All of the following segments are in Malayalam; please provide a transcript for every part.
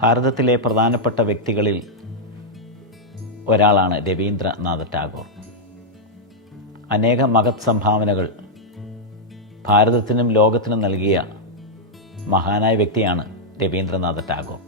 ഭാരതത്തിലെ പ്രധാനപ്പെട്ട വ്യക്തികളിൽ ഒരാളാണ് രവീന്ദ്രനാഥ ടാഗോർ. അനേക മഹത് സംഭാവനകൾ ഭാരതത്തിനും ലോകത്തിനും നൽകിയ മഹാനായ വ്യക്തിയാണ് രവീന്ദ്രനാഥ ടാഗോർ.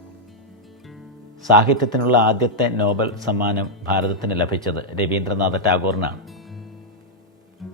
സാഹിത്യത്തിനുള്ള ആദ്യത്തെ നോബൽ സമ്മാനം ഭാരതത്തിന് ലഭിച്ചത് രവീന്ദ്രനാഥ ടാഗോറിനാണ്.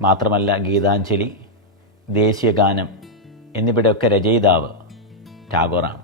മാത്രമല്ല ഗീതാഞ്ജലി, ദേശീയഗാനം എന്നിവയുടെയൊക്കെ രചയിതാവ് ടാഗോറാണ്.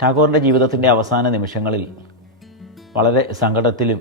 ടാഗോറിൻ്റെ ജീവിതത്തിൻ്റെ അവസാന നിമിഷങ്ങളിൽ വളരെ സങ്കടത്തിലും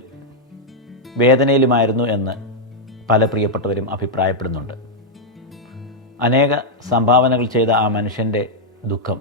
വേദനയിലുമായിരുന്നു എന്ന് പല പ്രിയപ്പെട്ടവരും അഭിപ്രായപ്പെടുന്നുണ്ട്. അനേക സംഭാവനകൾ ചെയ്ത ആ മനുഷ്യൻ്റെ ദുഃഖം,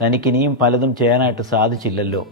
തനിക്കിനിയും പലതും ചെയ്യാനായിട്ട് സാധിച്ചില്ലല്ലോ,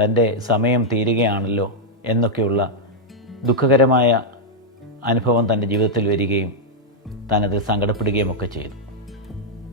തൻ്റെ സമയം തീരുകയാണല്ലോ എന്നൊക്കെയുള്ള ദുഃഖകരമായ അനുഭവം തൻ്റെ ജീവിതത്തിൽ വരികയും താനത് സങ്കടപ്പെടുകയും ഒക്കെ ചെയ്തു.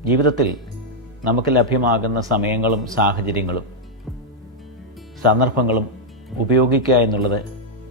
ജീവിതത്തിൽ നമുക്ക് ലഭ്യമാകുന്ന സമയങ്ങളും സാഹചര്യങ്ങളും സന്ദർഭങ്ങളും ഉപയോഗിക്കുക എന്നുള്ളത്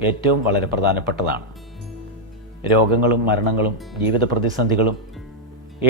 ഏറ്റവും വളരെ പ്രധാനപ്പെട്ടതാണ്. രോഗങ്ങളും മരണങ്ങളും ജീവിത പ്രതിസന്ധികളും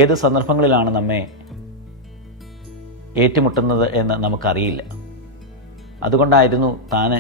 ഏത് സന്ദർഭങ്ങളിലാണ് നമ്മെ ഏറ്റുമുട്ടുന്നത് എന്ന് നമുക്കറിയില്ല. അതുകൊണ്ടായിരുന്നു താൻ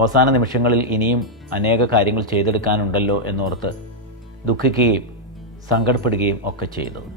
അവസാന നിമിഷങ്ങളിൽ ഇനിയും അനേക കാര്യങ്ങൾ ചെയ്തെടുക്കാനുണ്ടല്ലോ എന്നോർത്ത് ദുഃഖിക്കുകയും സങ്കടപ്പെടുകയും ഒക്കെ ചെയ്തത്.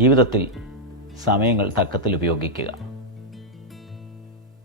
ജീവിതത്തിൽ സമയങ്ങൾ തക്കത്തിൽ ഉപയോഗിക്കുക.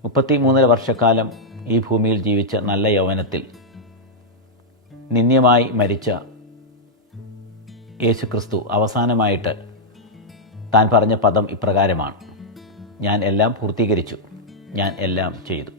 33 വർഷക്കാലം ഈ ഭൂമിയിൽ ജീവിച്ച നല്ല യൗവനത്തിൽ നിന്ദ്യമായി മരിച്ച യേശുക്രിസ്തു അവസാനമായിട്ട് താൻ പറഞ്ഞ പദം ഇപ്രകാരമാണ്: ഞാൻ എല്ലാം പൂർത്തീകരിച്ചു, ഞാൻ എല്ലാം ചെയ്തു.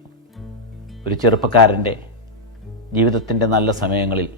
ഒരു ചെറുപ്പക്കാരൻ്റെ ജീവിതത്തിൻ്റെ നല്ല സമയങ്ങളിൽ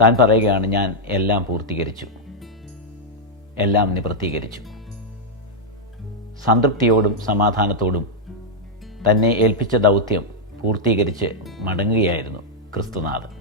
താൻ പറയുകയാണ്, ഞാൻ എല്ലാം പൂർത്തീകരിച്ചു, എല്ലാം നിവൃത്തീകരിച്ചു. സംതൃപ്തിയോടും സമാധാനത്തോടും തന്നെ ഏൽപ്പിച്ച ദൗത്യം പൂർത്തീകരിച്ച് മടങ്ങുകയായിരുന്നു ക്രിസ്തുനാഥൻ.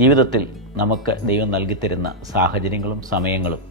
ജീവിതത്തിൽ നമുക്ക് ദൈവം നൽകിത്തരുന്ന സാഹചര്യങ്ങളും സമയങ്ങളും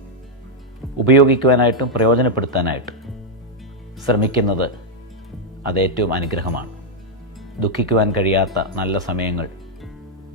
ഉപയോഗിക്കുവാനായിട്ടും പ്രയോജനപ്പെടുത്താനായിട്ടും ശ്രമിക്കുന്നത് അത് ഏറ്റവും അനുഗ്രഹമാണ്. ദുഃഖിക്കുവാൻ കഴിയാത്ത നല്ല സമയങ്ങൾ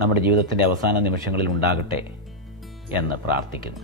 നമ്മുടെ ജീവിതത്തിൻ്റെ അവസാന നിമിഷങ്ങളിൽ ഉണ്ടാകട്ടെ എന്ന് പ്രാർത്ഥിക്കുന്നു.